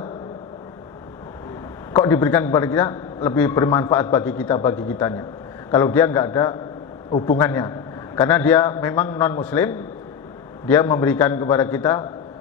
Kok diberikan kepada kita lebih bermanfaat bagi kita, bagi kitanya. Kalau dia nggak ada hubungannya, karena dia memang non muslim, dia memberikan kepada kita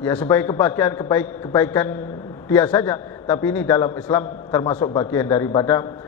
ya sebagai kebaikan dia saja. Tapi ini dalam Islam termasuk bagian daripada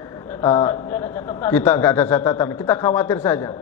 kita nggak ada catatan. Kita khawatir saja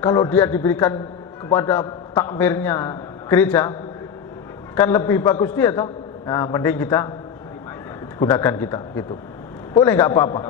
kalau dia diberikan kepada takmirnya gereja, kan lebih bagus dia toh. Nah, mending kita gunakan kita gitu. Boleh nggak apa-apa?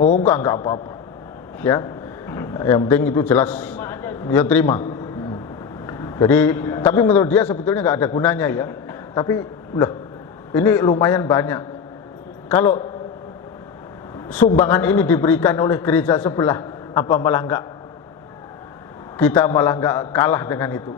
Oh enggak apa-apa. Ya, yang penting itu jelas dia terima. Jadi, tapi menurut dia sebetulnya nggak ada gunanya ya. Tapi, ini lumayan banyak. Kalau sumbangan ini diberikan oleh gereja sebelah, apa malah nggak? Kita malah nggak kalah dengan itu.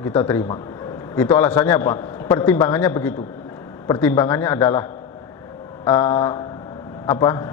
Kita terima. Itu alasannya apa? Pertimbangannya begitu. Pertimbangannya adalah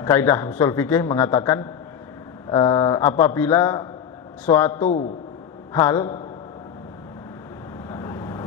kaidah usul fikih mengatakan apabila suatu hal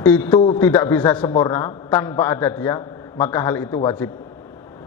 itu tidak bisa sempurna tanpa ada dia, maka hal itu wajib.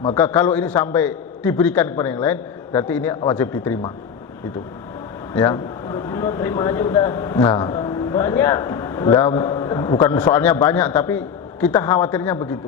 Maka kalau ini sampai diberikan kepada yang lain, berarti ini wajib diterima. Itu. Ya. Kalau terima aja udah banyak. Ya, bukan soalnya banyak, tapi kita khawatirnya begitu.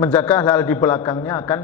Menjaga hal di belakangnya akan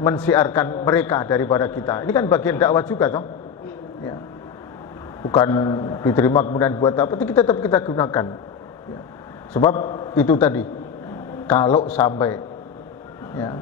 mensiarkan mereka daripada kita. Ini kan bagian dakwah juga toh. Ya. Bukan diterima kemudian buat apa, tapi tetap kita gunakan. Ya. Sebab itu tadi, kalau sampai ya,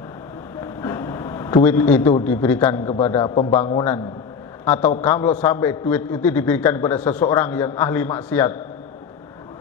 duit itu diberikan kepada pembangunan, atau kalau sampai duit itu diberikan kepada seseorang yang ahli maksiat,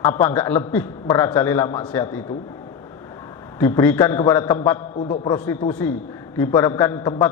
apa enggak lebih merajalela maksiat itu? Diberikan kepada tempat untuk prostitusi, diberikan tempat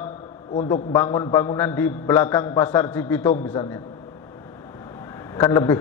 untuk bangun bangunan di belakang pasar Cibitung misalnya, kan lebih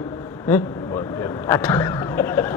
ada.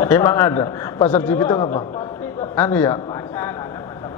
Emang ada pasar Cibitung apa? Anu ya,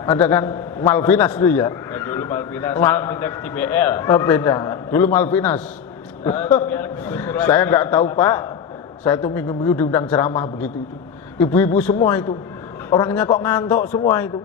ada kan Malvinas dulu ya. Dulu Malvinas, pindah ke CBL. Beda. Dulu Malvinas. Saya nggak tahu Pak. Saya tuh minggu-minggu diundang ceramah begitu itu. Ibu-ibu semua itu. Orangnya kok ngantuk semua itu.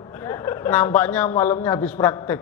Nampaknya malamnya habis praktek.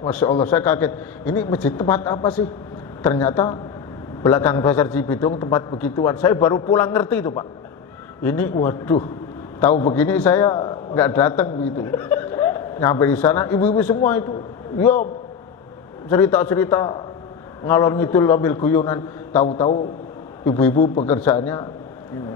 Masya Allah, saya kaget. Ini masjid tempat apa sih? Ternyata belakang pasar Cibitung tempat begituan. Saya baru pulang ngerti itu Pak. Ini waduh, tahu begini saya nggak datang begitu. Nyampe di sana ibu-ibu semua itu, yo cerita-cerita ngalor ngidul ambil guyonan. Tahu-tahu ibu-ibu pekerjaannya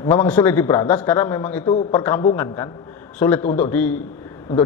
memang sulit diberantas karena memang itu perkampungan kan, sulit untuk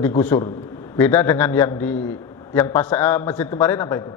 digusur. Beda dengan yang pas masjid kemarin apa itu?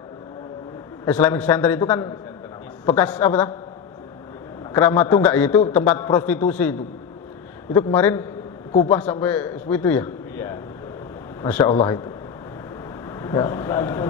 Islamic Center itu kan bekas apa tah? Keramat Tunggak itu tempat prostitusi itu. Itu kemarin kubah sampai seperti itu ya. Iya. Masya Allah itu. Ya.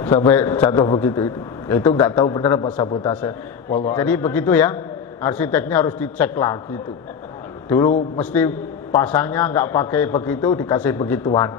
Sampai jatuh begitu itu. Itu nggak tahu benar apa sabotase. Wallah. Jadi begitu ya. Arsiteknya harus dicek lagi itu. Dulu mesti pasangnya nggak pakai begitu, dikasih begituan.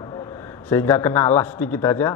Sehingga kena las dikit aja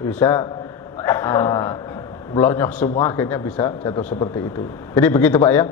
bisa blonyoh semua, akhirnya bisa jatuh seperti itu. Jadi begitu Pak ya.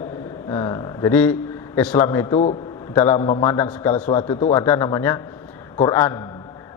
Jadi Islam itu dalam memandang segala sesuatu itu ada namanya Quran.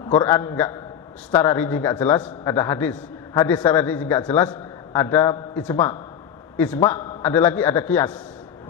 Quran nggak secara rinci nggak jelas, ada hadis. Hadis secara rinci nggak jelas, ada ijma. Ijma ada kias.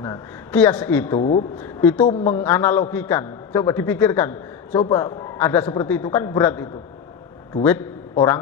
Nah, kias itu menganalogikan. Coba dipikirkan. Coba ada seperti itu kan berat itu. Duit orang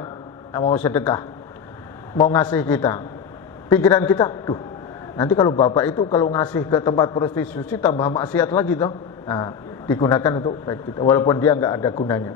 mau sedekah, mau ngasih kita. Pikiran kita, nanti kalau bapak itu kalau ngasih ke tempat prostitusi tambah maksiat lagi toh. Nah, digunakan untuk baik kita. Walaupun dia nggak ada gunanya.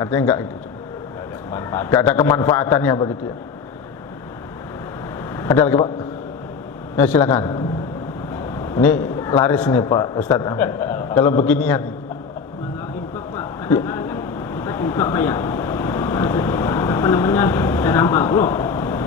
Artinya nggak itu. Nggak ada kemanfaatannya bagi dia. Ada lagi Pak? Ya silakan. Ini laris nih Pak Ustadz Amin. Kalau beginian. Masalah infak Pak, kadang-kadang kan kita infak Pak ya. Apa namanya, cara hamba Allah.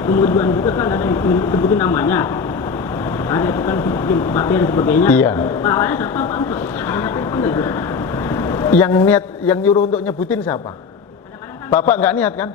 Kemudian juga kan ada yang sebutin namanya. Ada itu kan bikin kebaktian dan sebagainya. Iya. Pahalanya siapa Pak? Ngapain apa enggak? Yang niat, yang nyuruh untuk nyebutin siapa? Kadang-kadang kan Bapak nggak niat kan?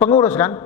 Pengurus kan?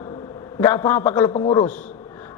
Nggak apa-apa kalau pengurus.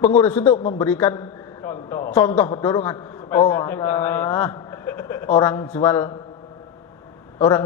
Pengurus itu memberikan contoh dorongan. Oh Allah, orang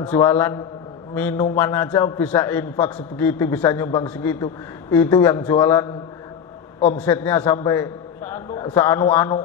jualan minuman aja bisa infak sebegitu, bisa nyumbang segitu. Itu yang jualan omsetnya sampai seanu-anu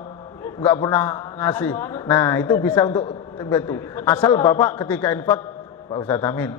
nggak pernah ngasih. Nah itu bisa untuk itu. Asal Bapak ketika infak, Pak Ustadz Amin,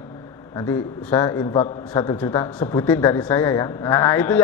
nanti saya infak 1 juta, sebutin dari saya ya. Nah itu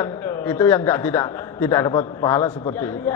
yang tidak dapat pahala seperti itu.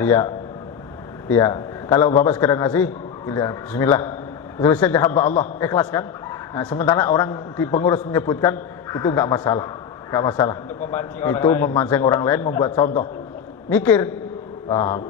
Ria. Kalau Bapak sekarang ngasih, Bismillah, tulis saja hamba Allah, ikhlas kan? Nah, sementara orang di pengurus menyebutkan itu nggak masalah. Itu memancing orang lain, membuat contoh. Mikir,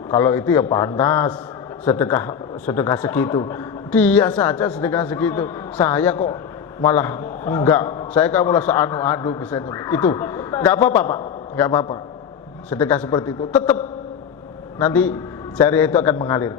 kalau itu ya pantas sedekah segitu. Dia saja sedekah segitu, saya kok malah enggak. Saya kan malah seanu-anu misalnya. Itu nggak apa-apa Pak, nggak apa-apa. Sedekah seperti itu tetap nanti jariah itu akan mengalir.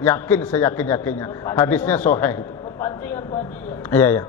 Yakin, seyakin-yakinnya. Hadisnya sahih. perpancingan Pak Haji ya. Iya.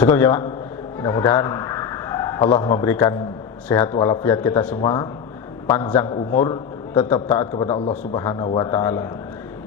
Cukup ya Pak. Mudah-mudahan Allah memberikan sehat walafiat kita semua, panjang umur, tetap taat kepada Allah Subhanahu wa taala.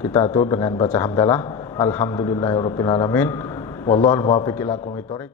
Kita tutup dengan baca hamdalah. Alhamdulillahirabbil alamin. Wallahul muwaffiq ila aqwamit thoriq.